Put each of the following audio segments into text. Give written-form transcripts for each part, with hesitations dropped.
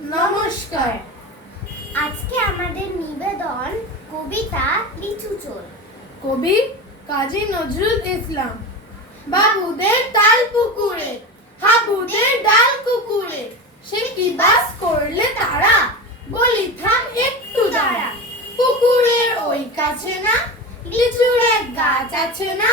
নমস্কার। আজকে আমাদের নিবেদন কবিতা লিচু চোর। কবি কাজী নজরুল ইসলাম। বাবুদের তাল পুকুরে, হাবুদের ডাল কুকুরে, সে কি বাস করলে তারা, বলি থাম একটু দাঁড়া। পুকুরের ওই কাছে না লিচুর এক গাছ আছে না,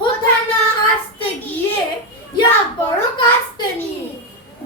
হোথা না আসতে গিয়ে ইয়া বড় কাস্তে নিয়ে,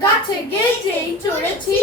গাছে গেজেই চড়েছি,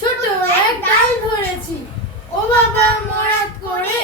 ছোট এক ডাল ধরেছি, ও বাবা মরাত করে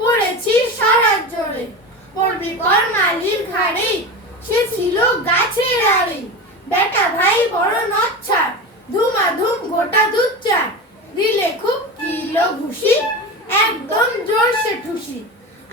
পড়েছি সারা জোরে। পড়বি পর মালির ঘাড়ে, সে ছিল গাছের আড়ে, বেটা ভাই বড় নচ্ছার, ধুমাধুম গোটা দুধ চার, দিলে খুব কিলো ঘুষি, একদম জোরসে ঠুসি।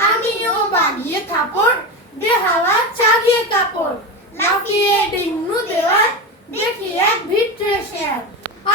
আমিও বাগিয়ে থাপড়, দে হাওয়া চাগিয়ে কাপড়, লাফিয়ে ডিঙ্গু দেওয়ায় দেখি এক ভিটরে শেয়াল।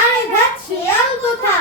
আরে ধ্যাৎ শেয়াল কোথা,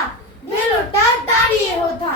বেলোটা দাঁড়িয়ে হোথা,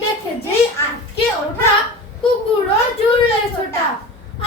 দেখে যেই আটকে ওঠা, কুকুরও জুড়লে ছোটা।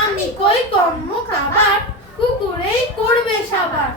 আমি কই কর্ম খাবার, কুকুরেই করবে সাবার।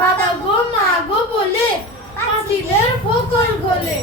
বাবা গো মা গো বলে পাঁচিলের ফোকর গলে,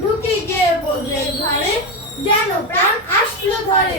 ঢুকে গিয়ে বলবে ঘরে, যেন প্রাণ আসলো ধরে।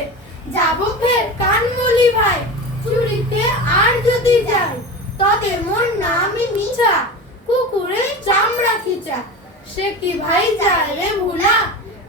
যাবো ফের কানমুলি ভাই, চুরিতে আর যদি যাই, তবে মোর নামই মিছা, কুকুরের চামড়া খিচা। সে কি ভাই যায় রে ভুলা,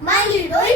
মালির ওই